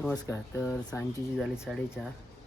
नमस्कार. तर सांजेची झाली 4:30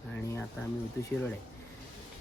आणि आता आम्ही होतो शिरोड्या.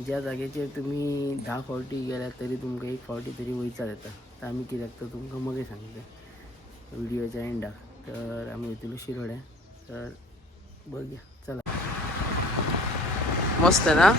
ज्या जागेचेर तुम्ही 10 फावटी गेल्यात तरी तुमकां एक फावटी तरी वयचा जाता. तर आम्ही कित्याक तर तुमकां मगे सांगता व्हिडिओच्या एंडाक. तर आम्ही वयतलो शिरोड्या. तर बघूया, चला. मस्त ना.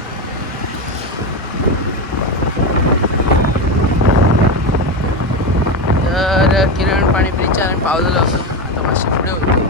तर किरण पाणी ब्रिजच्यान पावलेलो असो. आता मातशें फुडें वयतलो.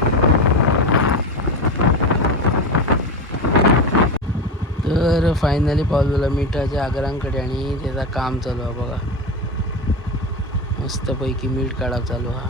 तर फायनली पावलेलो मिठाच्या आगरांकडे आणि त्याचा काम चालू आहे बघा. मस्तपैकी मीठ काढाक चालू हा.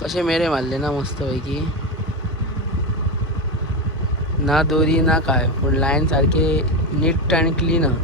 कसे मेरे मारले ना मस्तपैकी. ना दोरी ना काय, पण लाईन सारखे नीट आणि क्लीन हा.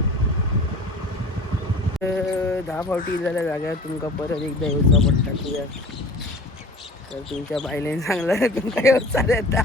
10 फावटी जाल्यार जाग्यार तुमकां परत एकदा येवचा पडटा कित्याक तर तुमच्या बायलेन सांगलं तुमकां येवचाच येता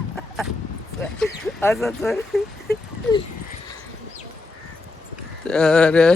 असंच. तर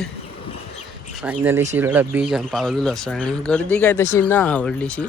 फायनली शिरोडा बीच आमी पावलेलो आसा आणि गर्दी काय तशी ना व्हडलीशी.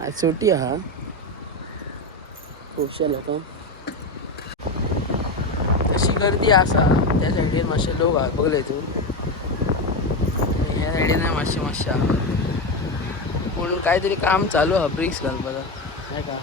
आज सुटी आहा खुबशे लोकांक. तशी गर्दी आसा त्या सायडीन मातशे लोक आहा बघले तूं. ह्या सायडीन मातशे आहा पूण काहीतरी काम चालू आहा ब्रिक्स घालपाचा नाही का.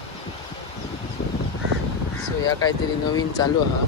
सो ह्या काहीतरी नवीन चालू आहा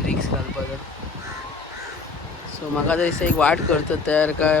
ब्रिक्स घालपाचा. सो म्हाका दिसता एक वाट करता तयार काय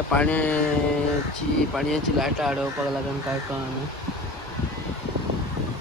पाण्याची लाटा अडवपाक लागून काय कळना,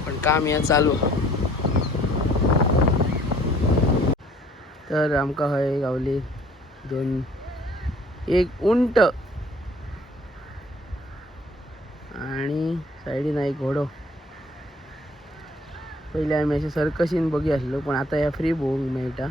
पण काम हें चालू आहा. तर आमकां हय गावली एक उंट आणि सायडीन एक घोडो. पहिले आम्ही अशें सर्कशीन बघी आसलो पण आता ह्या फ्री भोवंक मेळटा.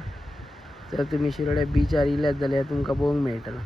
जर तुम्ही शिरोड्या बीचार इल्यात जाल्यार तुमकां पळोवंक मेळटला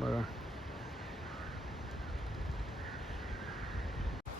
बघा.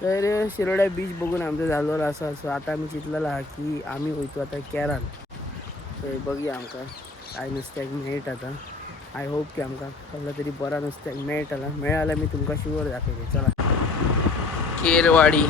तर शिरोड्या बीच बघून आमचो जाल्लो आसा. सो आता आमी चिंतलेलो आहा की आमी वयतो आता कॅरान. थंय बघया आमकां काय नुस्त्याक मेळटा आतां. आय होप की आमकां कसला तरी बरा नुस्त्याक मेळटला. मेळ्ळा जाल्यार मी तुमकां शुअर दाखयतलो. चला. केरवाडी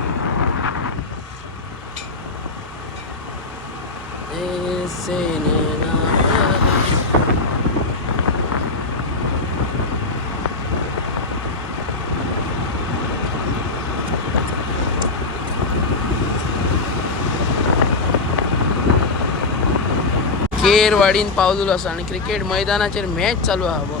केरवाडीन पावलेलो आसा आणि क्रिकेट मैदानाचेर मॅच चालू आहा बघ.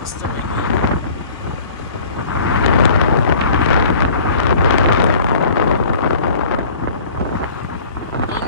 मस्त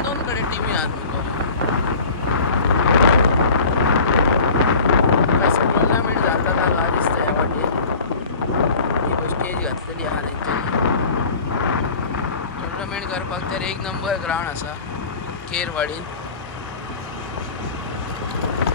दोन कडे टीमी आहात मुगो. टुर्नामेंट जाता जाता दिसता ह्या वाटेन ही स्टेज घातलेली आहा तेंच्यांनी. टुर्नामेंट करपाक तर एक नंबर ग्राउंड आसा केरवाडीन.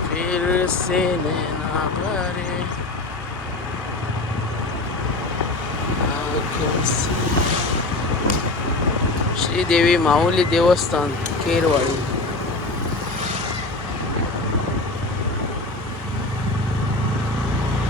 फिर से नैना भरे श्रीदेवी माऊली देवस्थान केरवाडी.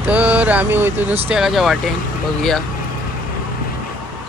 तर आम्ही वयतो नुस्त्याकाच्या वाटेन बघूया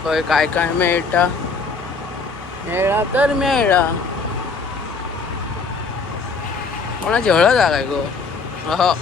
खंय काय काय मेळटा. मेळ्ळा तर मेळ्ळा. कोणाची हळद हा काय गो. अहो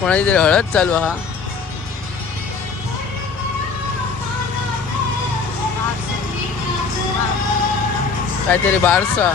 कोणाची तरी हळद चालू आहा. काहीतरी बारसा.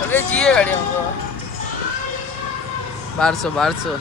सगळे जिये गाडी बारसो बारसो.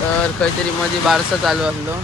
तर काहीतरी मध्ये बारसा चालू असलो.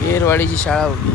केरवाडीची शाळा होती.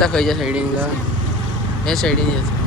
दिसता खंयच्या सायडीन का ह्या सायडीन यायचं.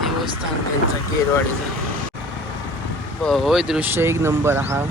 देवस्थान त्यांचा केरवाडीचा. होय दृश्य एक नंबर हा.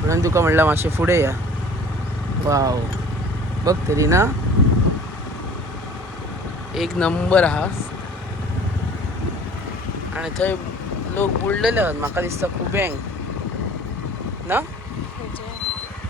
म्हणून तुका म्हणला मातशे पुढे या. वाव बघ तरी ना एक नंबर हा. आणि थंय लोक बुडलेले आहात म्हाका दिसता खुब्यांग ना.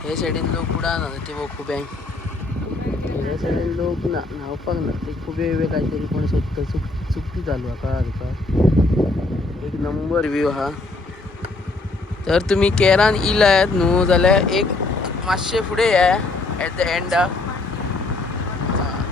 हे सायडीन लोक बुडाना ते बघ खुब्यांग. ह्या सायडीन लोक ना न्हावपाक ना ते खुबे वेगळे काहीतरी कोण सोदता चुकी चालू हा कळा तुका. एक नंबर व्यू हा. तर तुम्ही केरान इलात न्हू जाल्यार एक मातशे फुडें या एट द एंडा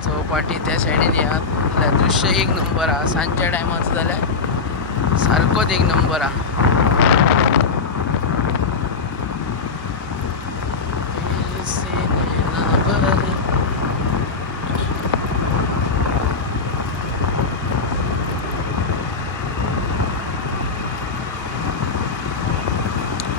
चौपाटी त्या सायडीन या जाल्यार दृश्य एक नंबर हा. सांजच्या टायमाचो जाल्यार सारकोच एक नंबर हा.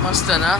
मस्त ना.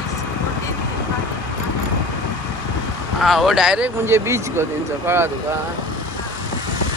हा हो डायरेक्ट म्हणजे बीच गो तेंचो कळा तुका.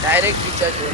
डायरेक्ट बीचाचेर.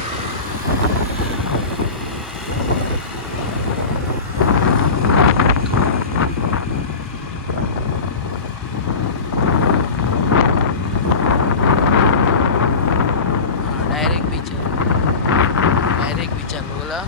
डायरेक्ट बीचार बघला.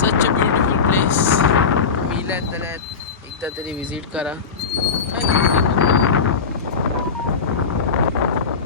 Such a beautiful place. तुम्ही इल्यात जाल्यार एकदा तरी विजीट करा.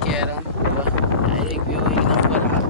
केरान डायरेक्ट व्यू एक नंबर हा.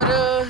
तर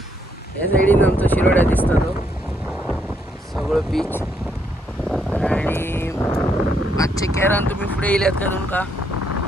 ह्या सायडीन आमचो शिरोड्या दिसता तो सगळं बीच. आणि मातशे केरान तुम्ही फुडें येयल्यात का तुमकां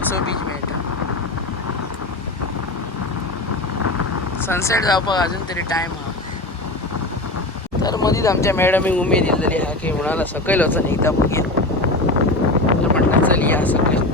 असो बीच मेळटा. सनसेट जावपाक अजून तरी टायम हा. तर मदींच आमच्या मॅडमीक उमेद येयलेली हा की म्हणाला सकयल वचून एकदा बघया. तर म्हटलं चल या सकयल.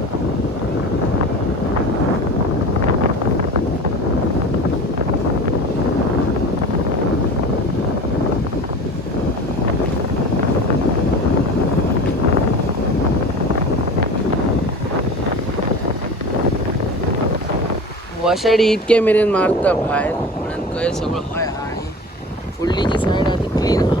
वशाडी इतके मेरेन मारता भायर म्हणून कयर सगळं हय हा. आणि फुडली जी सायड हा ती क्लीन हा.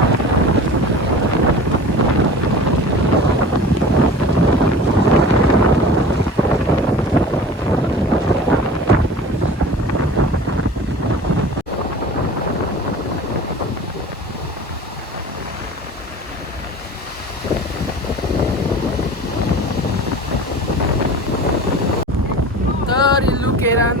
तर इल्लू केरान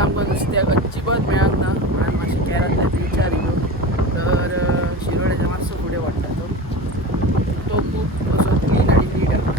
आमकां नुस्त्याक अजिबात मेळाक ना. म्हणून मातशें केरांतल्या बीचार इल्लो. तर शिरोड्याच्या मातसो फुडें वाडटा तो खूब असो क्लीन आनी नीट आसा.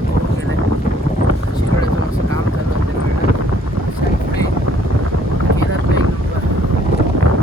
पळोवंक गेल्यार शिरोड्याचो मातसो काम चालू आसा तें कळटा. मातशें फुडें केरांतलो एक नंबर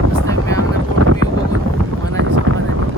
नुस्त्याक मेळाक ना पूण व्यू बघून मनाची समाधानी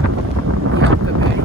ही आमकां मेळ्ळी.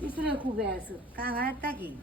तिसरं खूप आहे असं काय वाटता की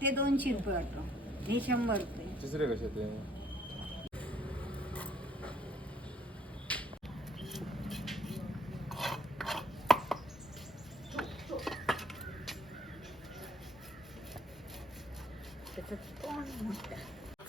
ते 200 रुपये वाटतो. हे 100 रुपये. तिसरे कसे ते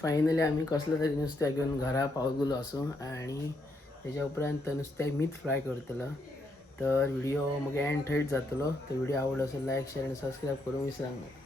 फायनली आम्ही कसलं तरी नुस्त्या घेऊन घरा पावलो असो. आणि त्याच्या उपरांत नुसते मीच फ्राय करतलो. तर व्हिडिओ मग एंड थेट जातलो. तर व्हिडिओ आवडला असेल लाईक शेअर आणि सबस्क्राईब करून विसरा नका.